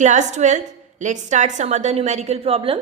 Class 12th, let's start some other numerical problem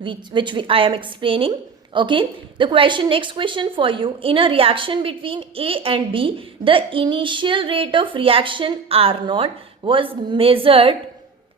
I am explaining. Okay, the next question for you. In a reaction between A and B, the initial rate of reaction R0 was measured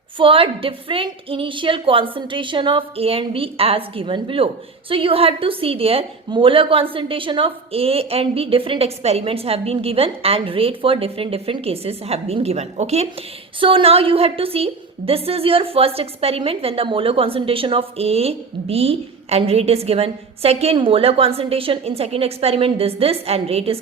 for different initial concentration of A and B as given below. So you have to see there molar concentration of A and B, different experiments have been given and rate for different cases have been given. Okay, so now you have to see this is your first experiment when the molar concentration of A, B and rate is given. Second, molar concentration in second experiment this and rate is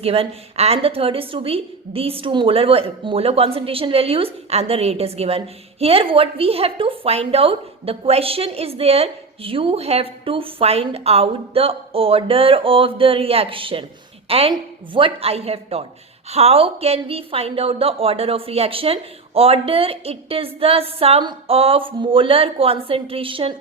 given, and the third is to be these two molar concentration values and the rate is given. Here what we have to find out, the question is there, you have to find out the order of the reaction. And what I have taught, how can we find out the order of reaction? Order, it is the sum of molar concentration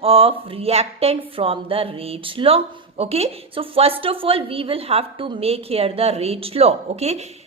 of reactant from the rate law. Okay, so first of all we will have to make here the rate law. Okay,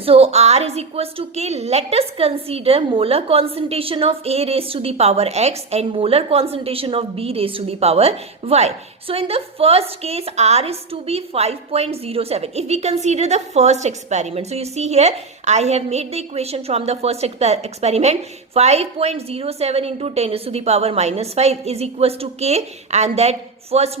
so R is equals to K. Let us consider molar concentration of A raised to the power X and molar concentration of B raised to the power Y. So in the first case, R is to be 5.07. If we consider the first experiment, so you see here, I have made the equation from the first experiment. 5.07 into 10 raised to the power minus 5 is equals to K, and that first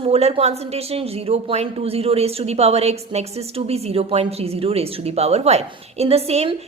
molar concentration 0.20 raised to the power X. Next is to be 0.30 raised to the power Y. In the same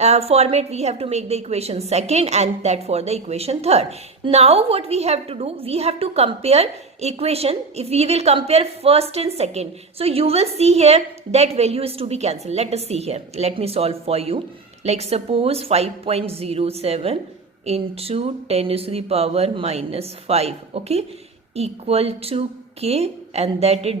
format we have to make the equation second and that for the equation third. Now what we have to do, we have to compare equation. If we will compare first and second, so you will see here that value is to be cancelled. Let us see here. Let me solve for you. Like suppose 5.07 into 10 raised to the power minus 5, okay, equal to K, and that it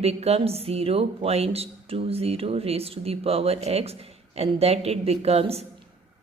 becomes 0.20 raised to the power X, and that it becomes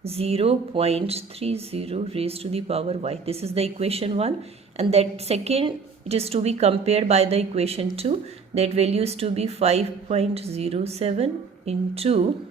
0.30 raised to the power Y. This is the equation 1, and that second it is to be compared by the equation 2. That value is to be 5.07 into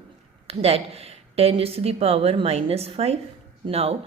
that 10 raised to the power minus 5. Now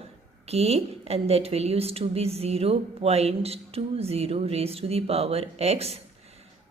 K, and that value is to be 0.20 raised to the power X,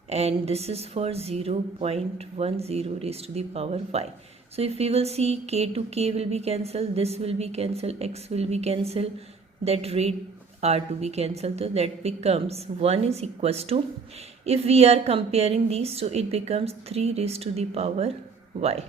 and this is for 0.10 raised to the power Y. So if we will see, K to K will be cancelled, this will be cancelled, X will be cancelled, that rate are to be cancelled. So that becomes 1 is equals to, if we are comparing these, so it becomes 3 raised to the power Y.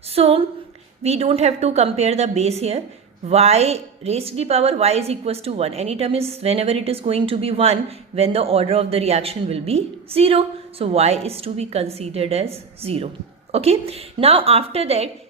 So we don't have to compare the base here. Y raised to the power Y is equals to 1. Any term is, whenever it is going to be 1, when the order of the reaction will be 0. So Y is to be considered as 0. Okay, now after that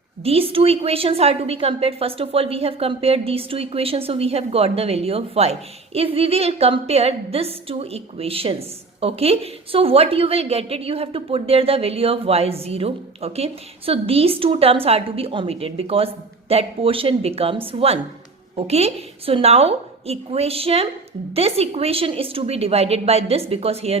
these two equations are to be compared. First of all we have compared these two equations, so we have got the value of Y. If we will compare these two equations, okay, so what you will get it, you have to put there the value of Y is 0. Okay, so these two terms are to be omitted because that portion becomes 1. Okay, so now this equation is to be divided by this, because here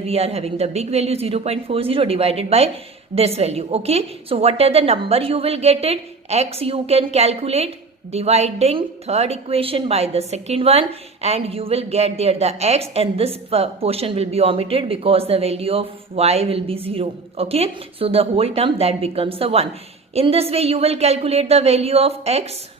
we are having the big value 0.40 divided by this value. Okay, so what are the number you will get it? X you can calculate dividing third equation by the second one, and you will get there the X, and this portion will be omitted because the value of Y will be 0. Okay, so the whole term that becomes the 1. In this way you will calculate the value of X.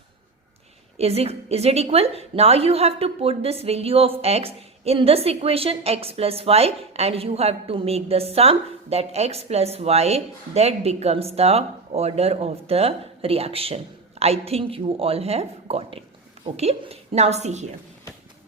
Is it equal? Now you have to put this value of X in this equation, X plus Y, and you have to make the sum, that X plus Y, that becomes the order of the reaction. I think you all have got it. Okay, now see here.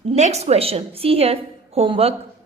Next question, see here, homework.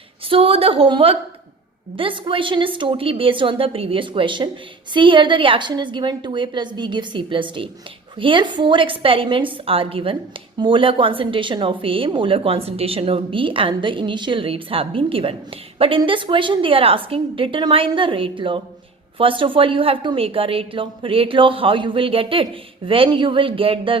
So the homework, this question is totally based on the previous question. See here, the reaction is given 2A plus B gives C plus D. Here 4 experiments are given. Molar concentration of A, molar concentration of B, and the initial rates have been given. But in this question they are asking determine the rate law. First of all you have to make a rate law. Rate law, how you will get it? When you will get the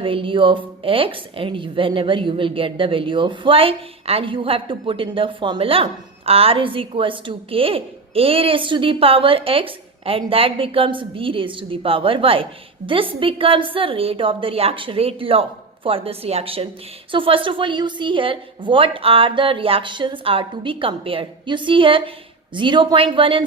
value of X and whenever you will get the value of Y, and you have to put in the formula R is equals to K, A raised to the power X, and that becomes B raised to the power Y. This becomes the rate of the reaction, rate law. for this reaction. So first of all, you see here what are the reactions are to be compared. You see here 0.1 and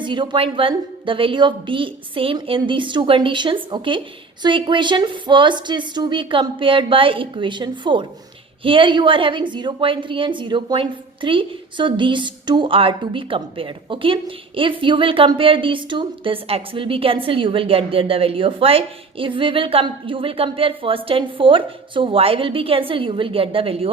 0.1, the value of B same in these two conditions. Okay, so equation first is to be compared by equation 4. Here you are having 0.3 and 0.3. So these two are to be compared. Okay. If you will compare these two, this x will be cancelled. You will get there the value of y. If you will compare first and fourth. So y will be cancelled. You will get the value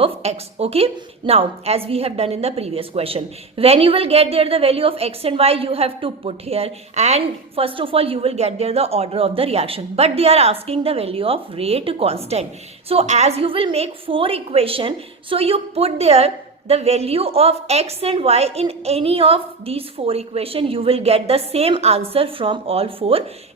of x. Okay. Now, as we have done in the previous question, when you will get there the value of x and y, you have to put here. And first of all, you will get there the order of the reaction. But they are asking the value of rate constant. So as you will make 4 equations, so you put there the value of x and y in any of these 4 equations. You will get the same answer from all 4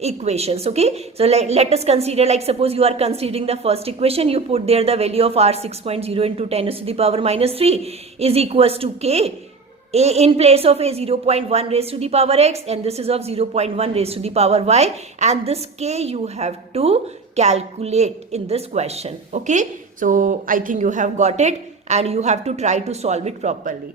equations. Okay, so let us consider, like suppose you are considering the first equation. You put there the value of r 6.0 into 10 raised to the power minus 3 is equals to k. A in place of a 0.1 raised to the power x, and this is of 0.1 raised to the power y, and this k you have to calculate in this question. Okay, so I think you have got it, and you have to try to solve it properly.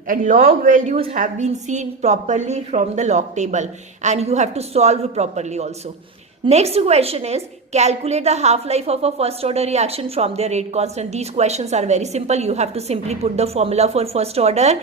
And log values have been seen properly from the log table, and you have to solve properly also. Next question is calculate the half-life of a first order reaction from their rate constant. These questions are very simple. You have to simply put the formula for first order.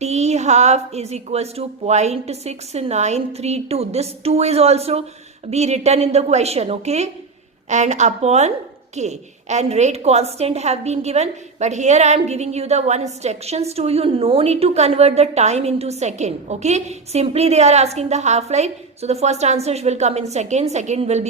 T half is equals to 0.6932. This 2 is also be written in the question. Okay, and upon k, and rate constant have been given, but here I am giving you the one instructions to you. No need to convert the time into second. Okay, simply they are asking the half life, so the first answers will come in second will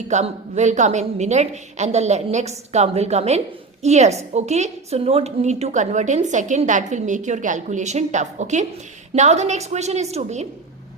come in minute, and the next will come in years. Okay, so no need to convert in second. That will make your calculation tough. Okay, now the next question is to be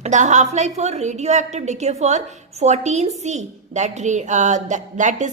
the half-life for radioactive decay for 14C, that is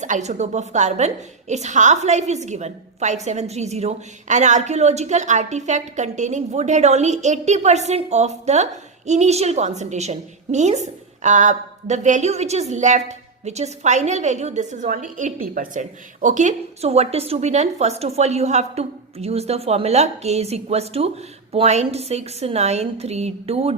isotope of carbon. Its half-life is given 5730. An archaeological artifact containing wood had only 80% of the initial concentration. Means the value which is left, which is final value, this is only 80%. Okay, so what is to be done? First of all, you have to use the formula k is equals to 0.6932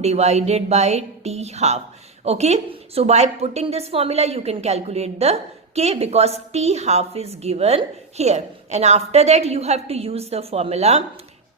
divided by t half. Okay, so by putting this formula, you can calculate the k because t half is given here, and after that you have to use the formula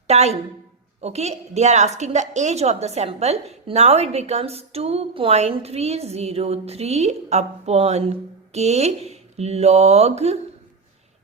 time. Okay, they are asking the age of the sample. Now it becomes 2.303 upon k log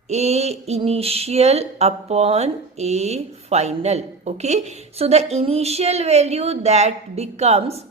A initial upon A final. Okay, so the initial value that becomes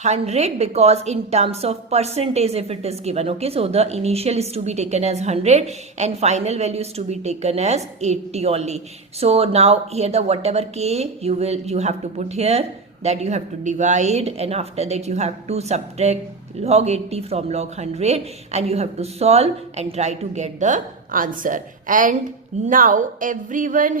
100 because in terms of percentage if it is given. Okay, so the initial is to be taken as 100 and final value is to be taken as 80 only. So now here the whatever k you have to put here, that you have to divide, and after that you have to subtract log 80 from log 100, and you have to solve and try to get the answer. And now everyone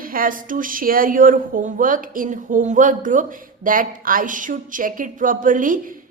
has to share your homework in homework group, that I should check it properly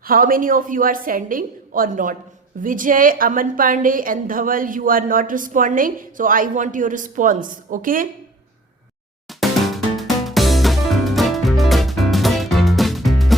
how many of you are sending or not. Vijay, Aman Pandey and Dhaval, you are not responding, so I want your response. Okay,